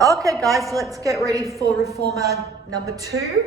Okay guys, let's get ready for reformer number 2.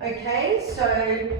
Okay, so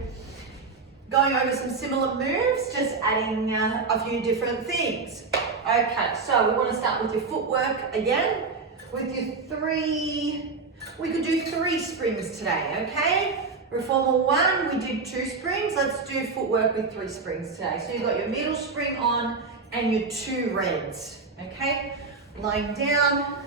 going over some similar moves, just adding a few different things. Okay, so we want to start with your footwork again. With your 3, we could do 3 springs today, okay? Reformer 1, we did 2 springs. Let's do footwork with 3 springs today. So you've got your middle spring on and your 2 reds, okay? Lying down.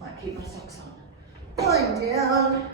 Might keep my socks on. Lying down.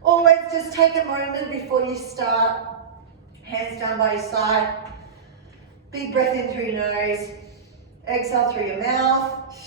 Always just take a moment before you start. Hands down by your side. Big breath in through your nose. Exhale through your mouth.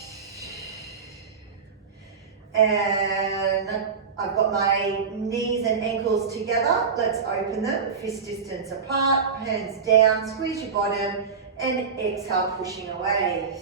And I've got my knees and ankles together. Let's open them, fist distance apart, hands down, squeeze your bottom, and exhale, pushing away.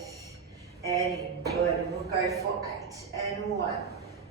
And in, good, and we'll go for 8, and 1,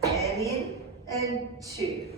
and in, and 2.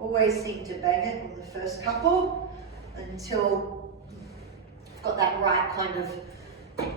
Always seem to bang it on the first couple until you've got that right kind of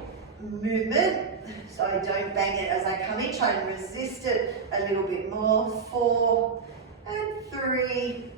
movement. So I don't bang it as I come in, try and resist it a little bit more. 4, and 3,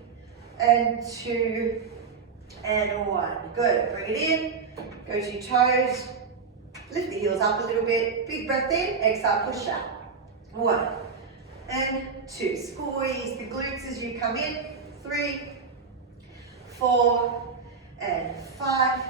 and 2, and 1. Good, bring it in, go to your toes. Lift the heels up a little bit. Big breath in. Exhale, push out. 1 and 2. Squeeze the glutes as you come in. 3, 4, and 5,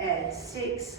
and 6,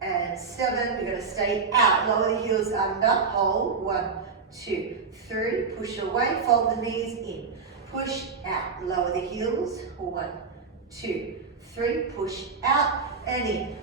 and 7. We're going to stay out. Lower the heels under. Hold. 1, 2, 3. Push away. Fold the knees in. Push out. Lower the heels. 1, 2, 3. Push out and in.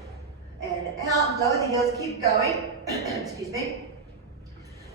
And out, lower the heels, keep going. Excuse me.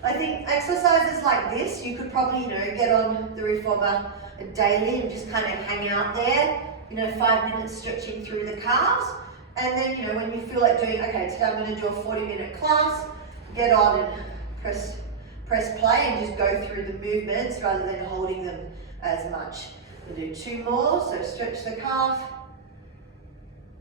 I think exercises like this, you could probably, get on the reformer daily and just kind of hang out there, 5 minutes stretching through the calves. And then, when you feel like doing, okay, today I'm going to do a 40-minute class, get on and press play and just go through the movements rather than holding them as much. We'll do 2 more, so stretch the calf.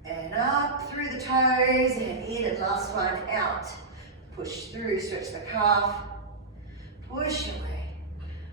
And up through the toes and in, and last one out. Push through, stretch the calf, push away,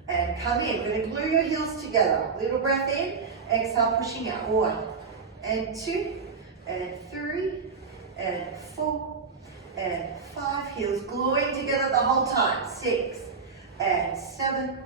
and come in. We're going to glue your heels together. Little breath in, exhale, pushing out. 1 and 2 and 3 and 4 and 5. Heels gluing together the whole time. 6 and 7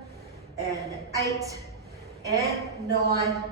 and 8 and 9.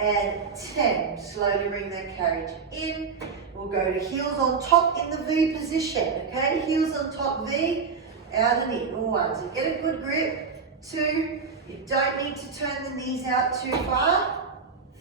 And 10. Slowly bring the carriage in. We'll go to heels on top in the V position. Okay, heels on top V, out and in. 1. So get a good grip. 2. You don't need to turn the knees out too far.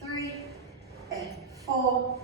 3 and 4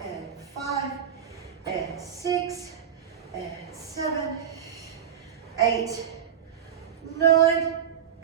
and 5 and 6 and 7, 8, 9.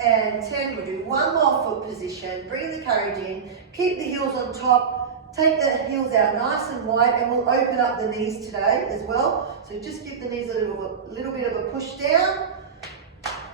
And 10, we'll do 1 more foot position, bring the carriage in, keep the heels on top, take the heels out nice and wide, and we'll open up the knees today as well. So just give the knees a little bit of a push down,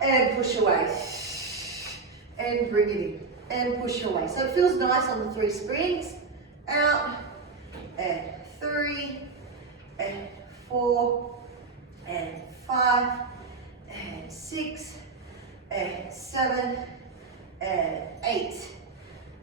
and push away, and bring it in, and push away. So it feels nice on the 3 springs, out, and 3, and 4, and 5, and 6, and 7, and 8,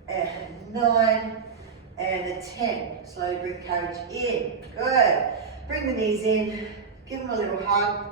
and 9, and a 10. Slowly bring carriage in. Good. Bring the knees in. Give them a little hug.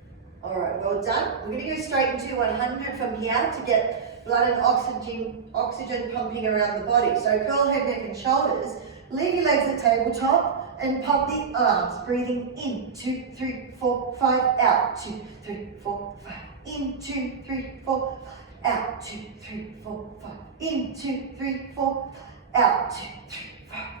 All right, well done. We're going to go straight into 100 from here to get blood and oxygen pumping around the body. So curl head, neck, and shoulders. Leave your legs at tabletop. And pump the arms, breathing in, 2, 3, 4, 5, out, 2, 3, 4, 5, in, 2, 3, 4, out, 2, 3, 4, 5, in, 2, 3, 4, out, 2, 3, 4,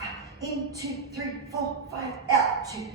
5, in, 2, 3, 4, 5, out, 2, 3,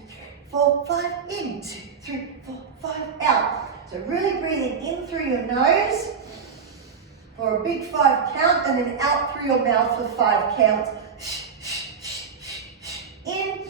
4, 5, in, 2, 3, 4, 5, out. So really breathing in through your nose for a big 5 count, and then out through your mouth for 5 counts. In,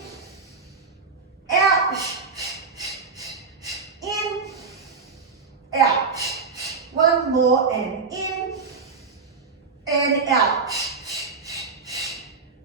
out, in, out. 1 more, and in, and out.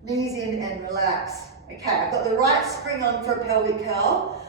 Knees in and relax. Okay, I've got the right spring on for pelvic pelvic curl,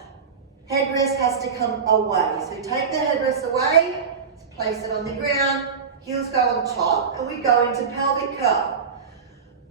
headrest has to come away. So take the headrest away, place it on the ground, heels go on top, and we go into pelvic curl.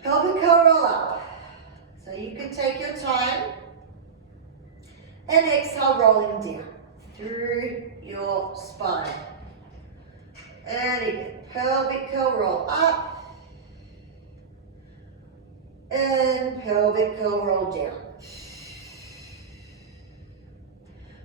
Pelvic curl roll up. So you can take your time and exhale, rolling down through your spine. And again, pelvic curl roll up. And pelvic curl roll down.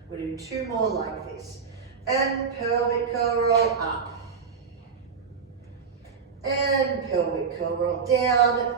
We'll do 2 more like this. And pelvic curl roll up. And pelvic curl roll down.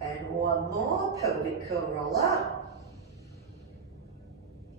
And 1 more, pelvic curl roll up.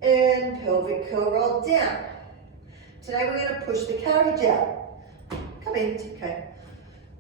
And pelvic curl roll down. Today we're going to push the carriage out. Come in, it's okay.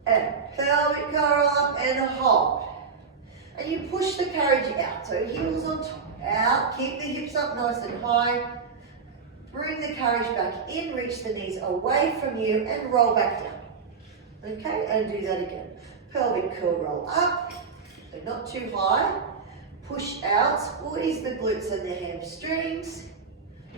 And pelvic curl up and hold. And you push the carriage out, so heels on top, out, keep the hips up nice and high. Bring the carriage back in, reach the knees away from you and roll back down. Okay, and do that again. Pelvic curl roll up. So not too high. Push out, squeeze the glutes and the hamstrings.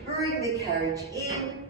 Bring the carriage in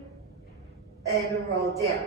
and roll down.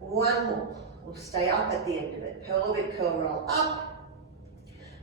1 more. We'll stay up at the end of it. Pelvic curl roll up.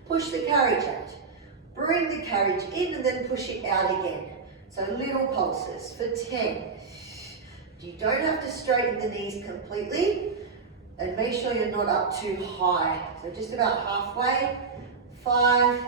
Push the carriage out. Bring the carriage in and then push it out again. So little pulses for 10. You don't have to straighten the knees completely. And make sure you're not up too high. So just about halfway. 5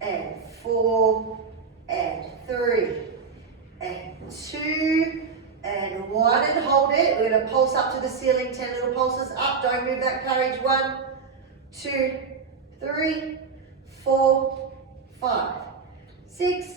and 4 and 3 and 2 and 1 and hold it. We're going to pulse up to the ceiling, 10 little pulses up. Don't move that carriage. 1, 2, 3, 4, 5, 6,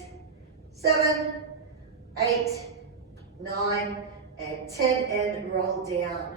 7, 8, 9 and 10 and roll down.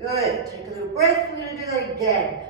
Good, take a little breath, we're going to do that again.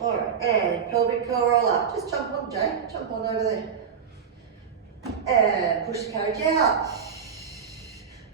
Alright, and pelvic curl roll up. Just jump on, Jay, jump on over there. And push the carriage out.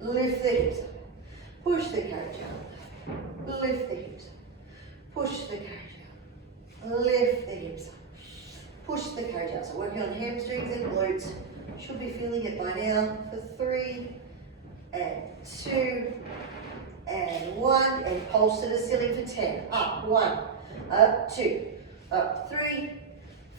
Lift the hips up. Push the carriage out. Lift the hips up. Push the carriage out. Lift the hips up. Push the carriage out. So working on hamstrings and glutes. Should be feeling it by now. For 3 and 2 and 1 and pulse to the ceiling for 10. Up 1, up 2, up 3,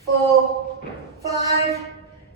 4, 5,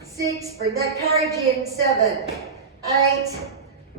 6. Bring that carriage in. 7, 8,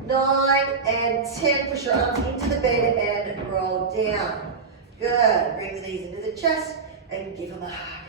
9 and 10. Push your arms into the bed and roll down. Good. Bring the knees into the chest and give them a hug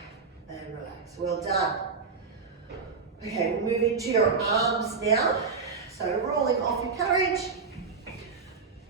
and relax. Well done. Okay, we'll move into your arms now. So rolling off your carriage.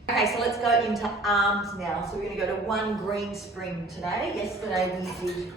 Okay, so let's go into arms now. So we're going to go to 1 green spring today. Yesterday we did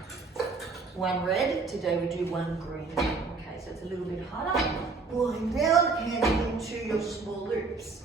1 red. Today we do 1 green. Okay, so it's a little bit harder. Lying down, hand into your small loops.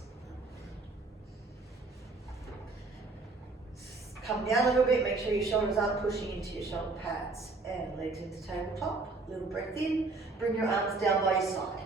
Come down a little bit, make sure your shoulders aren't pushing into your shoulder pads. And legs into tabletop. Little breath in. Bring your arms down by your side.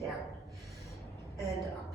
Down. And up.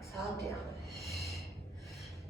Exhale down.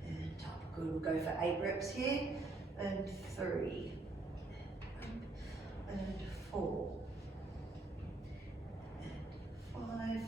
And up. Good, we'll go for 8 reps here. And 3. And 4. And 5.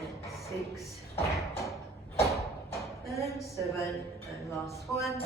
And 6. And 7. And last one.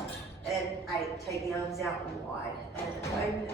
And 8. Take the arms out wide. And open.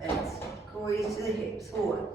And squeeze to the hips. 1.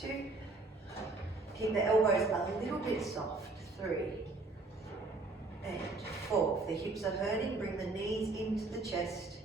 2. Keep the elbows a little bit soft. 3. And 4. If the hips are hurting, bring the knees into the chest.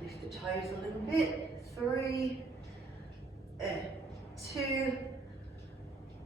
Lift the toes a little bit. 3. And 2.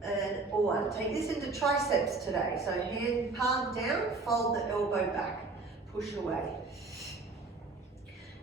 And 1. Take this into triceps today. So hand palm down, fold the elbow back. Push away.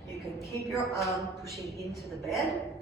You can keep your arm pushing into the bed,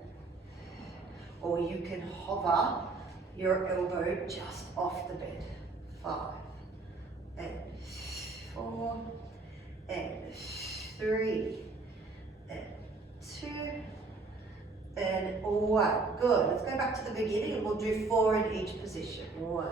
or you can hover your elbow just off the bed. 5 and 4 and 3 and 2 and 1. Good. Let's go back to the beginning and we'll do 4 in each position. 1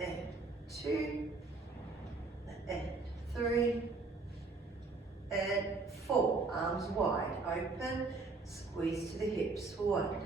and 2 and 3 and 4. Arms wide, open, squeeze to the hips. 1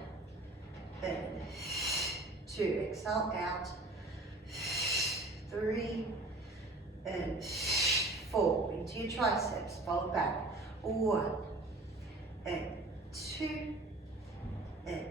and 2. Exhale out. 3 and 4. Into your triceps. Fold back. 1 and 2 and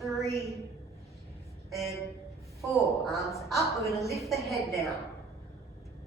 3 and 4. Arms up. We're going to lift the head now.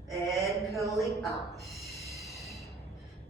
And curling up.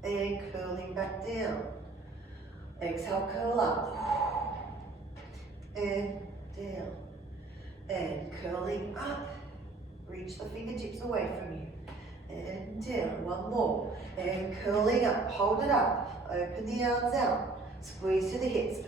And curling back down. Exhale, curl up. And down. And curling up. Reach the fingertips away from you. And down. 1 more. And curling up. Hold it up. Open the arms out. Squeeze to the hips.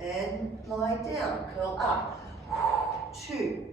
And lie down. Curl up. 2.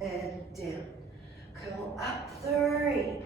And down. Curl up. 3.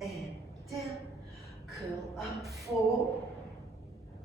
And down. Curl up. 4.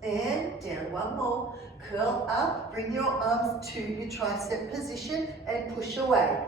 And down. 1 more. Curl up. Bring your arms to your tricep position and push away.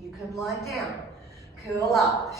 You can lie down. Curl up.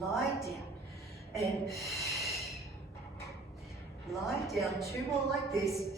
Lie down. And lie down. 2 more like this.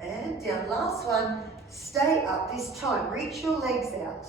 And down. Last one. Stay up this time. Reach your legs out.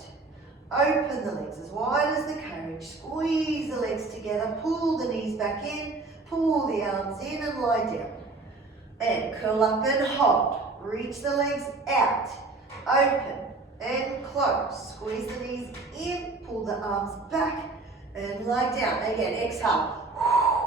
Open the legs as wide as the cage. Squeeze the legs together. Pull the knees back in. Pull the arms in and lie down. And curl up and hold. Reach the legs out. Open and close. Squeeze the knees in. Pull the arms back and lie down. Again, exhale.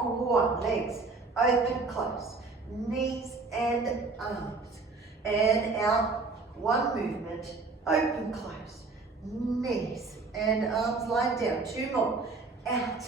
1. Legs open, close. Knees and arms. And out. 1 movement. Open, close. Knees and arms lie down. 2 more. Out.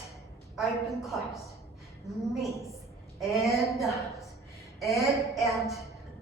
Open, close. Knees and arms. And out.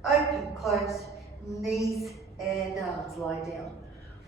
Open, close. Knees and arms lie down.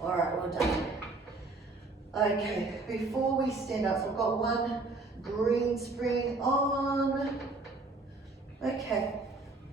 All right, well done. Okay, before we stand up, so I've got 1 green spring on. Okay,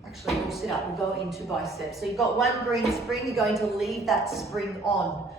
actually we'll sit up, we'll go into biceps. So you've got 1 green spring, you're going to leave that spring on.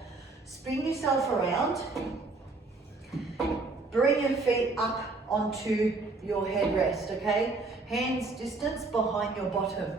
Spin yourself around. Bring your feet up onto your headrest, okay? Hands distance behind your bottom.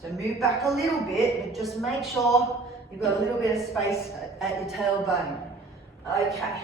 So move back a little bit, but just make sure you've got a little bit of space at your tailbone. Okay.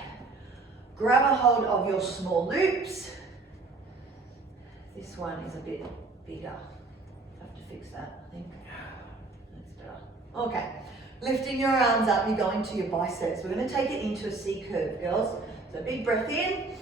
Grab a hold of your small loops. This one is a bit bigger. Have to fix that, I think. That's better. Okay. Lifting your arms up, you're going to your biceps. We're going to take it into a C curve, girls. So big breath in.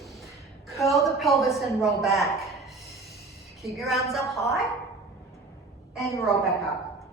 Curl the pelvis and roll back. Keep your arms up high and roll back up.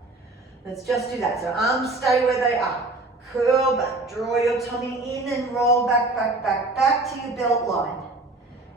Let's just do that. So arms stay where they are. Curl back, draw your tummy in and roll back, back, back, back to your belt line.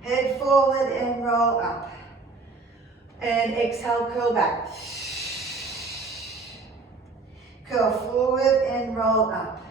Head forward and roll up. And exhale, curl back. Curl forward and roll up.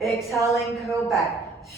Exhaling, curl back.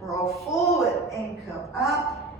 Roll forward and curl up.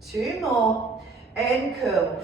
2 more and curl.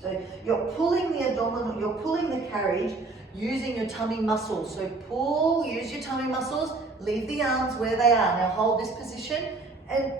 So you're pulling the abdominal, you're pulling the carriage using your tummy muscles. So pull, use your tummy muscles, leave the arms where they are. Now hold this position and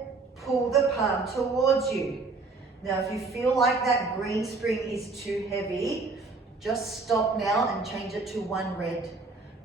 pull the palm towards you. Now if you feel like that green spring is too heavy, just stop now and change it to 1 red.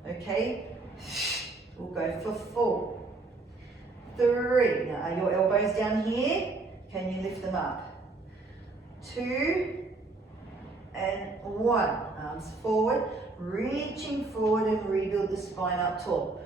Okay? We'll go for 4. 3. Now are your elbows down here? Can you lift them up? 2 and 1. Arms forward, reaching forward and rebuild the spine up tall.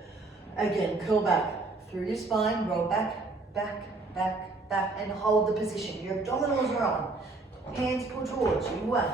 Again, curl back through your spine, roll back, back, back, back, and hold the position. Your abdominals are on. Hands pull towards you. 1,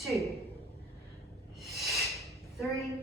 2, 3,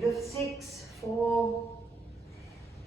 go to 6, 4,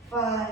5,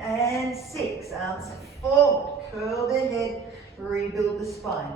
and 6. Arms forward, curl the head, rebuild the spine.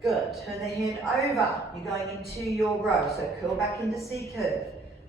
Good. Turn the hand over. You're going into your row. So curl back into C curve.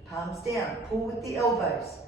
Palms down. Pull with the elbows.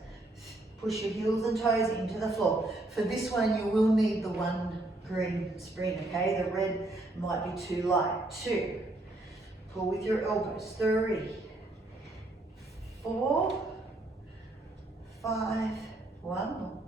Push your heels and toes into the floor. For this one, you will need the 1 green spring, okay? The red might be too light. 2. Pull with your elbows. 3, 4, 5, 1 more,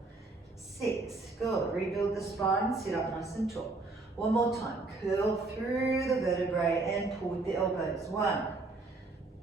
6, good. Rebuild the spine, sit up nice and tall. One more time, curl through the vertebrae and pull with the elbows. 1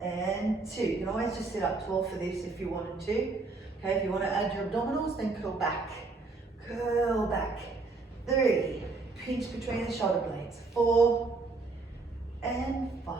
and 2. You can always just sit up tall for this if you wanted to. Okay, if you want to add your abdominals, then curl back. Curl back. 3, pinch between the shoulder blades. 4 and 5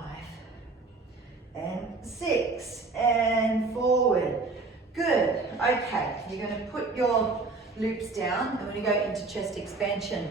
and 6 and forward. Good. Okay, you're going to put your loops down. I'm going to go into chest expansion.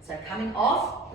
So coming off.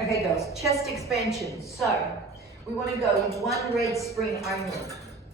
Okay, girls, chest expansion. So we want to go with 1 red spring only.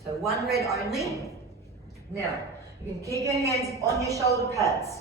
So 1 red only. Now, you can keep your hands on your shoulder pads.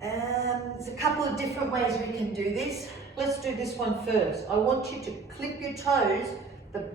There's a couple of different ways we can do this. Let's do this one first. I want you to clip your toes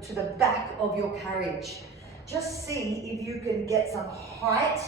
to the back of your carriage. Just see if you can get some height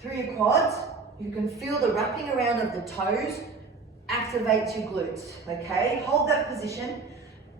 through your quads. You can feel the wrapping around of the toes activates your glutes, okay? Hold that position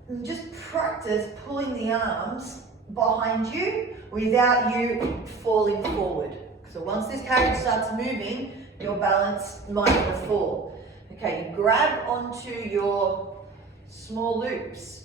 and just practice pulling the arms behind you without you falling forward. So once this carriage starts moving, your balance might fall. Okay, you grab onto your small loops.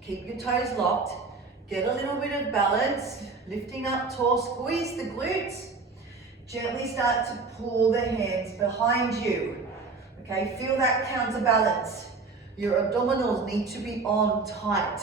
Keep your toes locked. Get a little bit of balance. Lifting up tall, squeeze the glutes. Gently start to pull the hands behind you. Okay, feel that counterbalance. Your abdominals need to be on tight.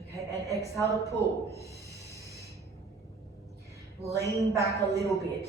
Okay, and exhale to pull. Lean back a little bit.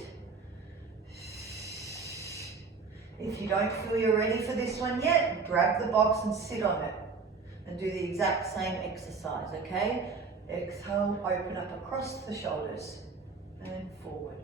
If you don't feel you're ready for this one yet, grab the box and sit on it. And do the exact same exercise, okay? Exhale, open up across the shoulders. And forward.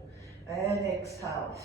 And exhale.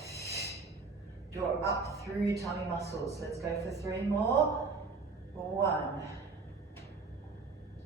Draw up through your tummy muscles. Let's go for 3 more. 1.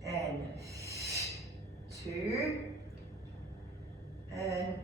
And 2. And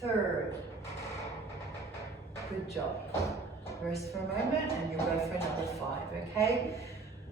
3rd. Good job. Rest for a moment and you'll go for another 5, okay?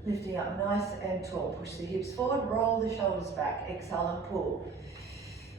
Lifting up nice and tall. Push the hips forward, roll the shoulders back. Exhale and pull.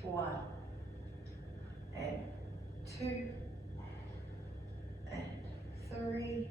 1 and 2 and 3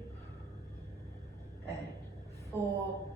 and 4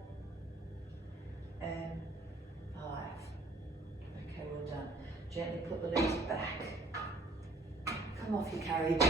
and 5. Okay, well done. Gently put the legs back. Come off your carriage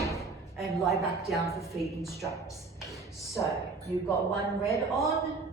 and lie back down for feet in straps. So you've got 1 red on.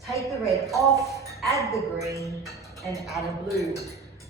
Take the red off, add the green, and add a blue.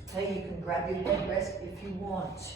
Okay, you can grab your headrest if you want.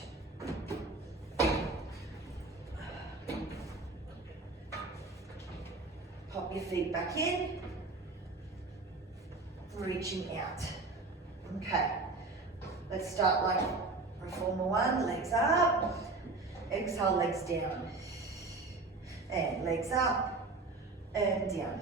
Pop your feet back in, reaching out. Okay, let's start like reformer 1, legs up, exhale, legs down, and legs up, and down.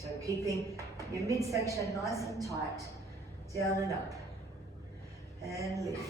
So keeping your midsection nice and tight, down and up, and lift,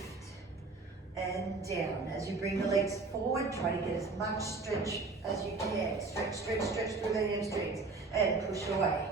and down. As you bring the legs forward, try to get as much stretch as you can. Stretch, stretch, stretch through the hamstrings, and push away,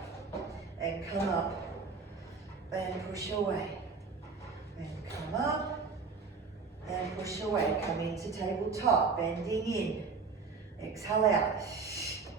and come up, and push away, and come up, and push away. Come into tabletop, bending in, exhale out,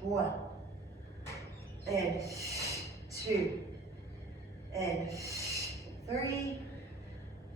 1, and 2, and 3,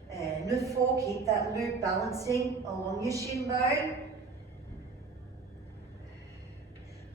and 4. Keep that loop balancing along your shin bone.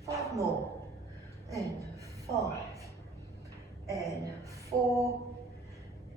5 more, and 5, and 4,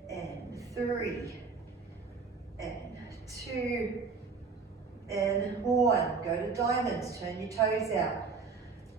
and 3, and 2, and 1. Go to diamonds, turn your toes out.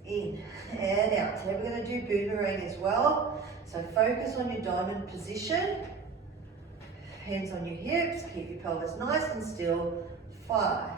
In and out. Today we're going to do boomerang as well. So focus on your diamond position. Hands on your hips. Keep your pelvis nice and still. 5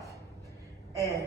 and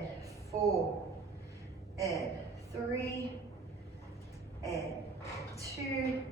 4 and 3 and 2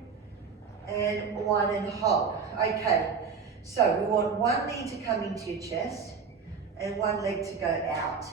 and 1 and hold. Okay. So we want 1 knee to come into your chest and 1 leg to go out.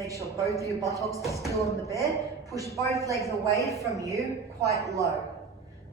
Make sure both of your buttocks are still on the bed. Push both legs away from you, quite low.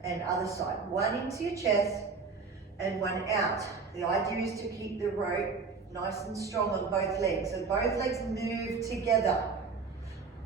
And other side. One into your chest and one out. The idea is to keep the rope nice and strong on both legs. So both legs move together.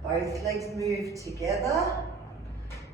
Both legs move together.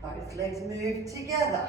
Both legs move together.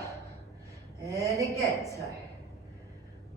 And again, so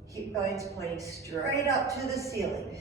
hip bones pointing straight up to the ceiling.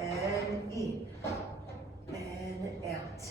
And in. And out.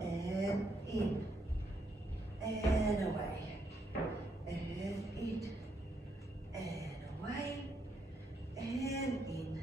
And in. And away. And in. And away. And in.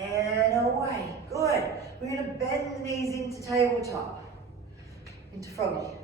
And away. Good. We're going to bend the knees into tabletop. Into froggy.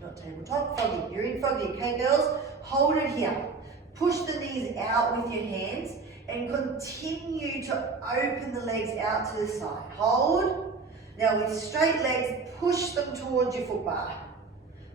Not tabletop, froggy. You're in froggy, okay girls? Hold it here. Push the knees out with your hands and continue to open the legs out to the side. Hold. Now with straight legs, push them towards your foot bar.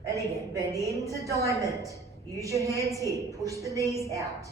And again, bend into diamond. Use your hands here. Push the knees out.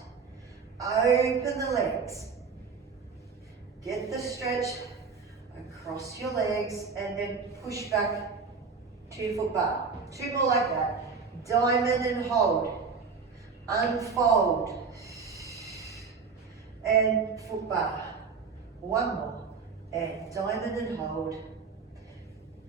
Open the legs. Get the stretch across your legs and then push back to your foot bar. Two more like that. Diamond and hold. Unfold. And foot bar. One more. And diamond and hold.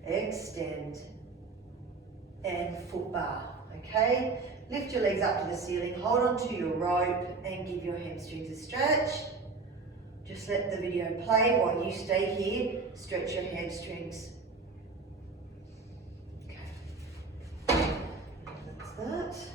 Extend. And foot bar. Okay? Lift your legs up to the ceiling. Hold on to your rope and give your hamstrings a stretch. Just let the video play while you stay here. Stretch your hamstrings. Okay. That's that.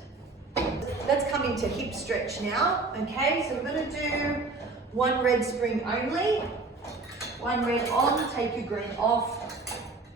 Let's come into hip stretch now. Okay, so we're going to do one red spring only. One red on, take your green off,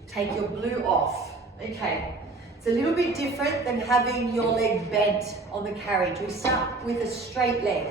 take your blue off. Okay, it's a little bit different than having your leg bent on the carriage. We start with a straight leg.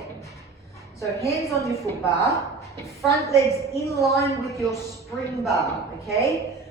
So hands on your foot bar. Front legs in line with your spring bar, okay?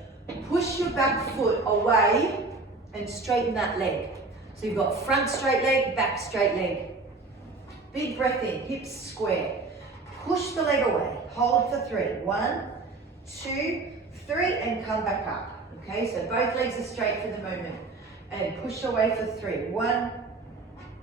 Push your back foot away and straighten that leg. So you've got front straight leg, back straight leg. Big breath in, hips square. Push the leg away, hold for 3. 1, 2, 3, and come back up. Okay, so both legs are straight for the moment. And push away for 3. 1,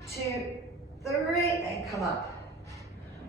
2, 3, and come up.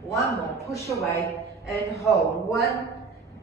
One more, push away and hold. 1,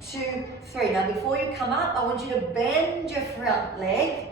2, 3. Now before you come up, I want you to bend your front leg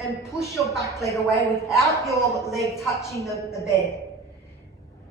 and push your back leg away without your leg touching the bed.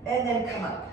And then come up.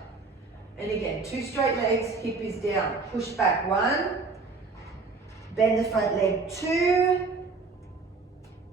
And again, 2 straight legs, hip is down. Push back, 1. Bend the front leg, 2.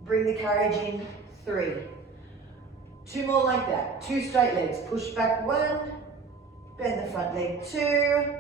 Bring the carriage in, 3. 2 more like that. 2 straight legs, push back, 1. Bend the front leg, 2.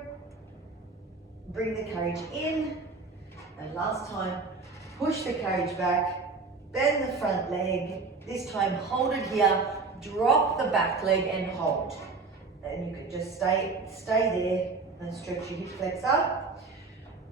Bring the carriage in. And last time, push the carriage back. Bend the front leg. This time, hold it here. Drop the back leg and hold. And you can just stay there and stretch your hip flexor.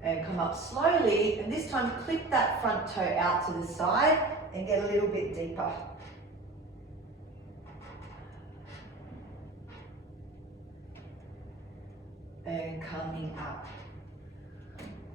And come up slowly. And this time, clip that front toe out to the side and get a little bit deeper. And coming up.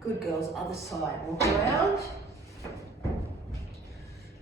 Good girls, other side. Walk around.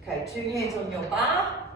Okay, 2 hands on your bar.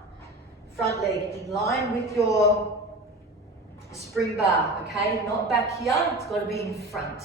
Front leg in line with your spring bar, okay? Not back here, it's got to be in front.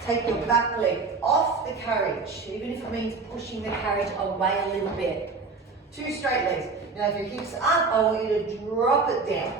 Take your back leg off the carriage, even if it means pushing the carriage away a little bit. 2 straight legs. Now if your hips up, I want you to drop it down.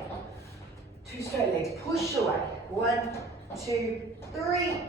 2 straight legs, push away. 1, 2, 3,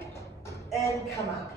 and come up.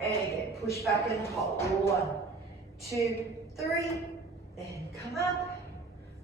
And again, push back and hold. 1, 2, 3, and come up.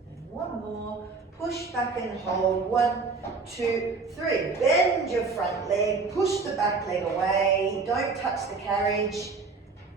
And one more. Push back and hold. 1, 2, 3. Bend your front leg. Push the back leg away. Don't touch the carriage.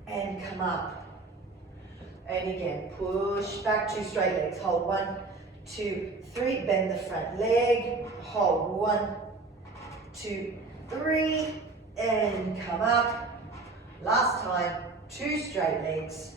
And come up. And again, push back 2 straight legs. Hold. 1, 2, 3. Bend the front leg. Hold. 1, 2, 3. And come up. Last time, 2 straight legs.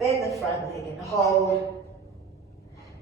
Bend the front leg and hold.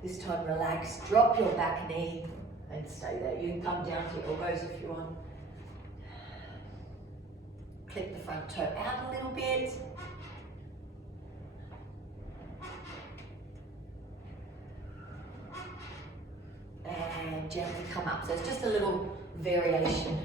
This time relax, drop your back knee and stay there. You can come down to your elbows if you want. click the front toe out a little bit. And gently come up. So it's just a little variation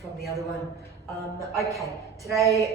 from the other one. Okay, today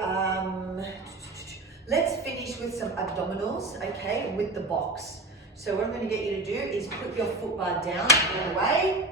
let's finish with some abdominals, okay, with the box. So what I'm going to get you to do is put your foot bar down all the way.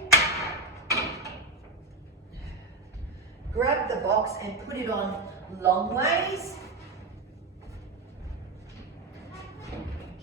Grab the box and put it on long ways.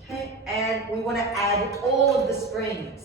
Okay, and we want to add all of the springs.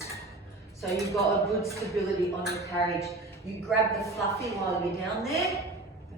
So you've got a good stability on your carriage. You grab the fluffy while you're down there,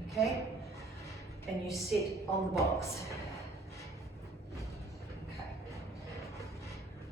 okay? And you sit on the box. Okay.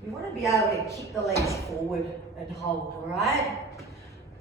You want to be able to kick the legs forward and hold, all right?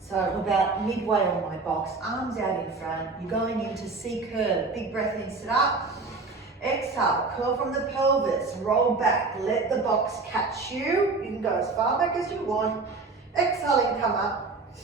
So I'm about midway on my box, arms out in front. You're going into C curve. Big breath in, sit up. Exhale, curl from the pelvis, roll back, let the box catch you. You can go as far back as you want. Exhale and come up.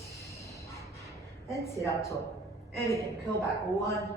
And sit up tall. And again, curl back. 1,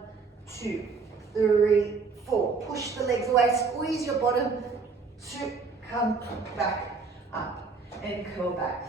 2, 3, 4. Push the legs away, squeeze your bottom to come back up. And curl back.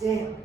Down.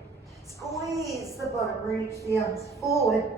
Squeeze the bottom, reach the arms forward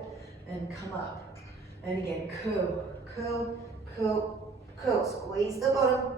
and come up. And again, curl, curl, curl, curl. Squeeze the bottom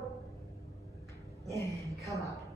and come up.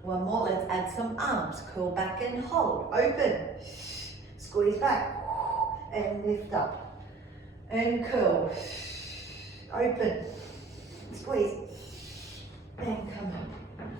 One more, let's add some arms. Curl back and hold. Open. Squeeze back and lift up. And curl. Open. Squeeze. And come up.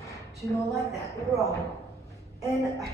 2 more like that. Roll. And open.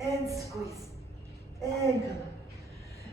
And squeeze. And come up.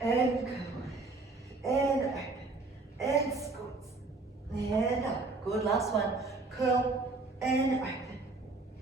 And curl. And open. And squeeze. And up. Good, last one. Curl and open.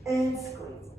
And squeeze.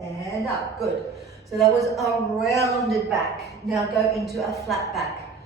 And up. Good. So that was a rounded back. Now go into a flat back.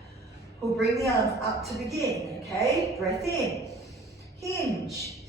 We'll bring the arms up to begin. Okay? Breath in. Hinge.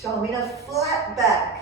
So I'm in a flat back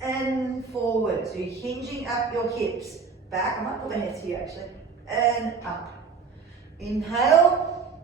and forward. So you're hinging up your hips. Back. I might put my hands here actually. And up. Inhale.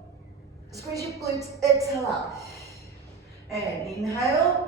Squeeze your glutes. Exhale up. And inhale.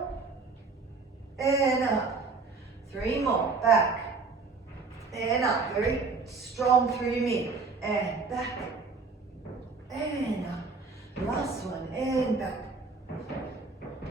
And up. 3 more. Back. And up. Very strong through your mid. And back. And up. Last one. And back.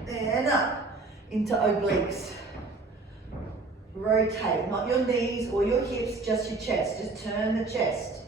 And up. Into obliques. Rotate. Not your knees or your hips, just your chest. Just turn the chest.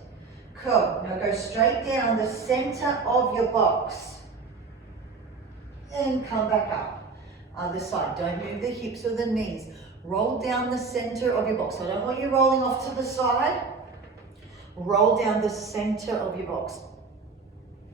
Cool. Now go straight down the center of your box. And come back up. Other side. Don't move the hips or the knees. Roll down the center of your box. I don't want you rolling off to the side. Roll down the center of your box.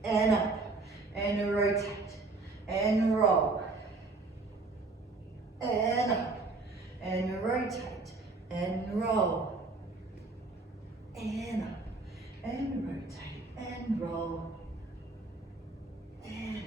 And up. And rotate. And roll. And up. And rotate. And roll. And up. And rotate. And roll. And up.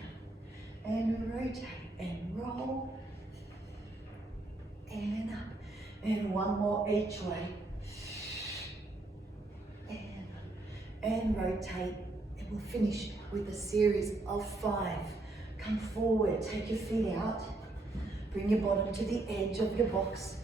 And rotate. And roll. And up. And one more each way. And up. And rotate. And we'll finish with a series of 5. Come forward. Take your feet out. Bring your bottom to the edge of your box.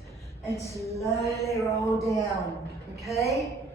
And slowly roll down. Okay?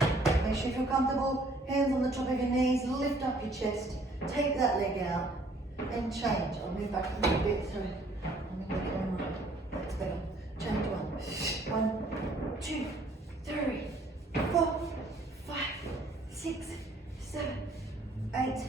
Make sure you feel comfortable. Hands on the top of your knees. Lift up your chest. Take that leg out. And change. I'll move back a little bit through. That's better. Change 1. 1, 2, 3, 4, 5, 6, 7, 8,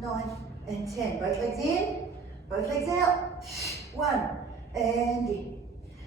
9, and 10. Both legs in. Both legs out. 1, and in.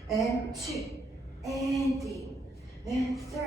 And 2, and in. And 3,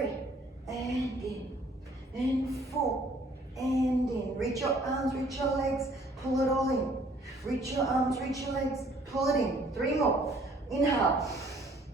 and in. And 4, and in. Reach your arms, reach your legs. Pull it all in. Reach your arms, reach your legs. Pull it in. 3 more. Inhale.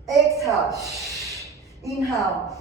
Exhale. Inhale.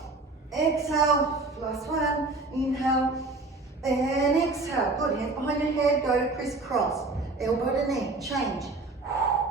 Exhale. Last one. Inhale. And exhale. Good. Hands behind your head. Go to crisscross. Elbow to knee. Change.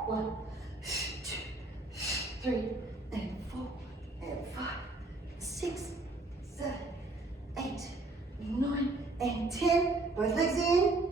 1, 2, 3, and 4, and 5, 6, 7, 8, 9, and 10. Both legs in.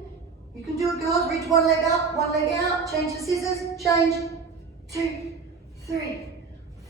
You can do it, girls. Reach one leg up, one leg out. Change the scissors. Change. 2, 3,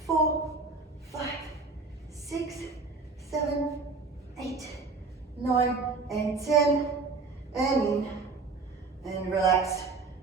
4, 5, 6, 7, 8, 9, and 10. And in. And relax.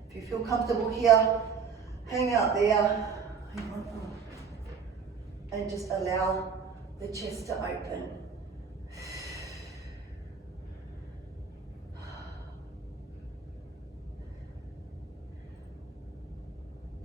If you feel comfortable here, hang out there. Hang on. And just allow the chest to open.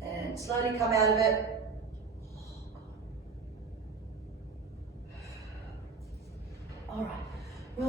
And slowly come out of it.